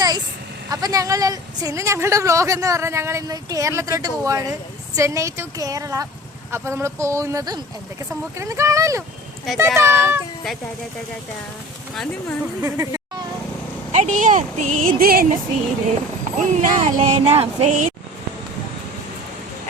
Guys, അപ്പൊ ഞങ്ങളുടെ vlog എന്ന് പറഞ്ഞാൽ ഞങ്ങൾ ഇന്ന് കേരളത്തിലോട്ട് പോവാണ്. ചെന്നൈ ടു കേരള. അപ്പൊ നമ്മൾ പോകുന്നതും എന്തൊക്കെ സംഭവിക്കണമെന്ന് കാണാമല്ലോ.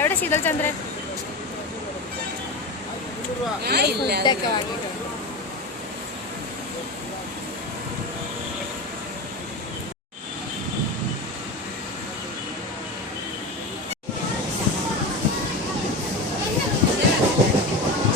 എവിടെ ശീതൽ ചന്ദ്രൻ? ഫുഡൊക്കെ വാങ്ങിട്ടോ.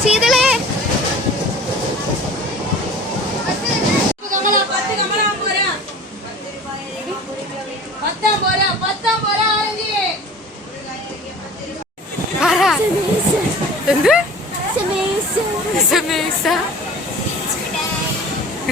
ശീതളേ, എന്ത്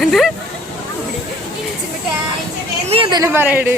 എന്ത് നീ എന്തെങ്കിലും പറയട്.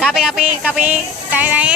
കാപ്പി കാപ്പി കാപ്പി ചായ ചായ.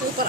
സൂപ്പർ.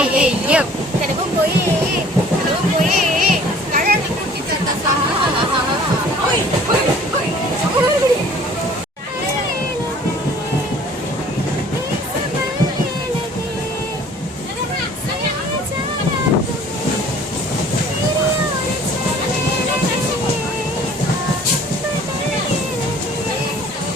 അയ്യോ ചിലപ്പം പോയി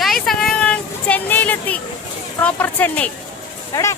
ഗൈസ്, അങ്ങനെ ചെന്നൈയിലെത്തി. പ്രോപ്പർ ചെന്നൈ. എവിടെ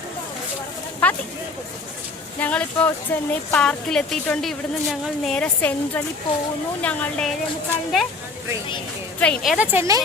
പാത്തി? ഞങ്ങളിപ്പോൾ ചെന്നൈ പാർക്കിൽ എത്തിയിട്ടുണ്ട്. ഇവിടുന്ന് ഞങ്ങൾ നേരെ സെൻട്രലിൽ പോകുന്നു. ഞങ്ങളുടെ ട്രെയിൻ ഏതാ? ചെന്നൈ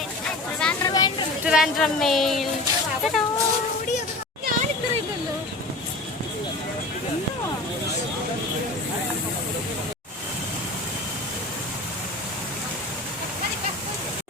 ട്രിവാൻഡ്രം മെയിൽ.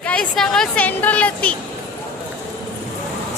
ഗൈസ്, ഞങ്ങൾ സെൻട്രലിലെത്തി.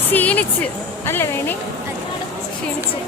ക്ഷീണിച്ച് അല്ലേ വേണേ? ക്ഷീണിച്ച്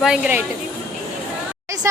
ഭയങ്കരമായിട്ട്.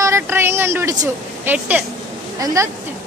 അവിടെ ട്രെയിൻ കണ്ടുപിടിച്ചു. 8 എന്താ?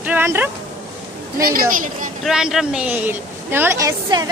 ട്രിവാൻഡ്രം മെയിൽ. ഞങ്ങൾ S7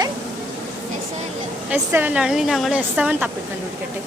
ഞങ്ങൾ S7 തപ്പി കണ്ടുപിടിക്കട്ടെ.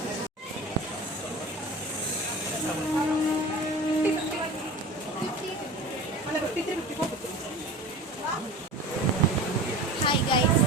ഹായ് ഗൈസ്,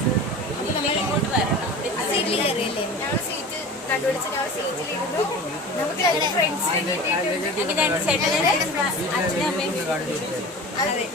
ഞങ്ങൾ സീറ്റ് കണ്ടുപിടിച്ച് ഞങ്ങൾ സീറ്റിലിരുന്നു. നമുക്ക്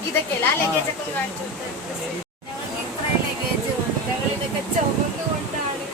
ഇതൊക്കെയല്ല ലഗേജ് ഒക്കെ കാണിച്ചു. ഞങ്ങൾക്ക് ഇത്ര ലഗേജ് ഞങ്ങൾ ഇതൊക്കെ ചുമന്നുകൊണ്ടാണ്.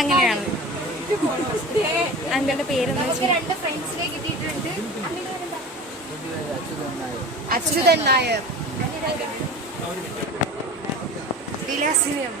അങ്ങനെയാണ്. അങ്ങളുടെ പേര് 2 ഫ്രണ്ട്സിനെ കിട്ടിയിട്ടുണ്ട്. അച്യുതൻ നായർ, വിലാസിനി അമ്മ.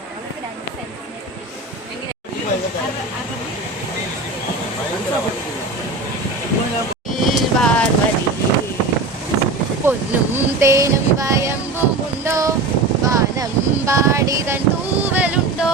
പൊന്നും തേനും വയമ്പുമുണ്ടോ, വാനം പാടിതൻ തൂവലുണ്ടോ.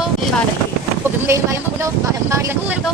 പൊന്നും തേനും വയമ്പുമുണ്ടോ, വാനം പാടിതൻ തൂവലുണ്ടോ.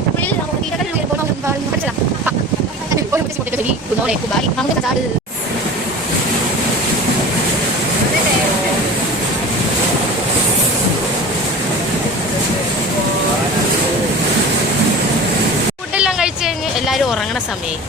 ഫുഡെല്ലാം കഴിച്ചു കഴിഞ്ഞ് എല്ലാവരും ഉറങ്ങണ സമയം.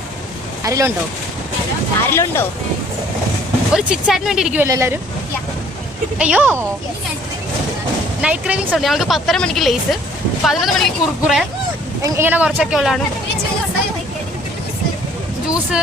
ആരെല്ലാം ഉണ്ടോ? ഒരു ചിച്ചാറ്റിന് വേണ്ടി ഇരിക്കുമല്ലോ എല്ലാവരും. അയ്യോ, നൈറ്റ് ക്രേവിങ്സ് ഉണ്ട്. ഞങ്ങൾക്ക് 10:30 മണിക്ക് ലേസ്, 11 മണിക്ക് കുറുക്കുറെ, ഇങ്ങനെ കുറച്ചൊക്കെ ഉള്ളതാണ്. ജ്യൂസ്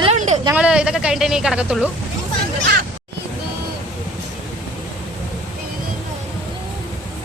എല്ലാം ഉണ്ട്. ഞങ്ങൾ ഇതൊക്കെ കഴിഞ്ഞിട്ടേ കിടക്കത്തുള്ളൂ.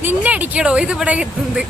നിന്നെ അടിക്കടോ ഇതിവിടെ എത്തുന്നത്.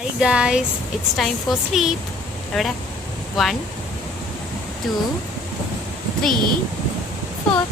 Hi guys, it's time for sleep. എവിടെ? 1 2 3 4.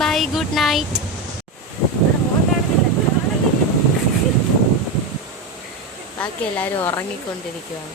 Bye, good night. ബാക്കി എല്ലാവരും ഉറങ്ങിക്കൊണ്ടിരിക്കുകയാണ്.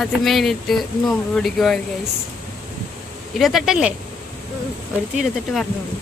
ഫാത്തിമേനിട്ട് നോമ്പ് പിടിക്കുവാൻ ഗൈസ്. 28 ഒരുത്തി 28 പറഞ്ഞോളൂ.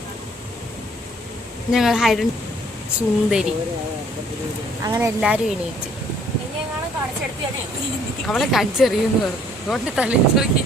ഞങ്ങൾ ഹൈഡൻ സുന്ദരി അങ്ങനെ എല്ലാരും എണീറ്റ് അവളെ കാണിച്ചെറിയെന്ന് പറഞ്ഞു. അതുകൊണ്ട് തലച്ചൊറുക്കി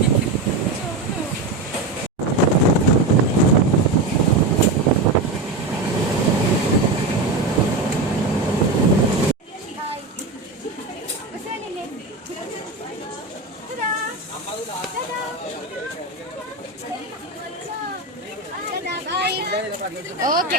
ഓക്കെ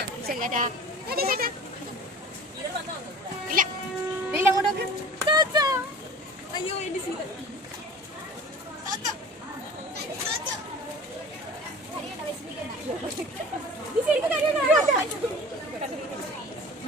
ഇല്ല അങ്ങോട്ടൊക്കെ. അയ്യോ എന്റെ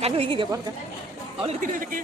കണ്ണു പറഞ്ഞ അവളെടുത്തിട്ട്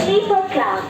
Sleeper class.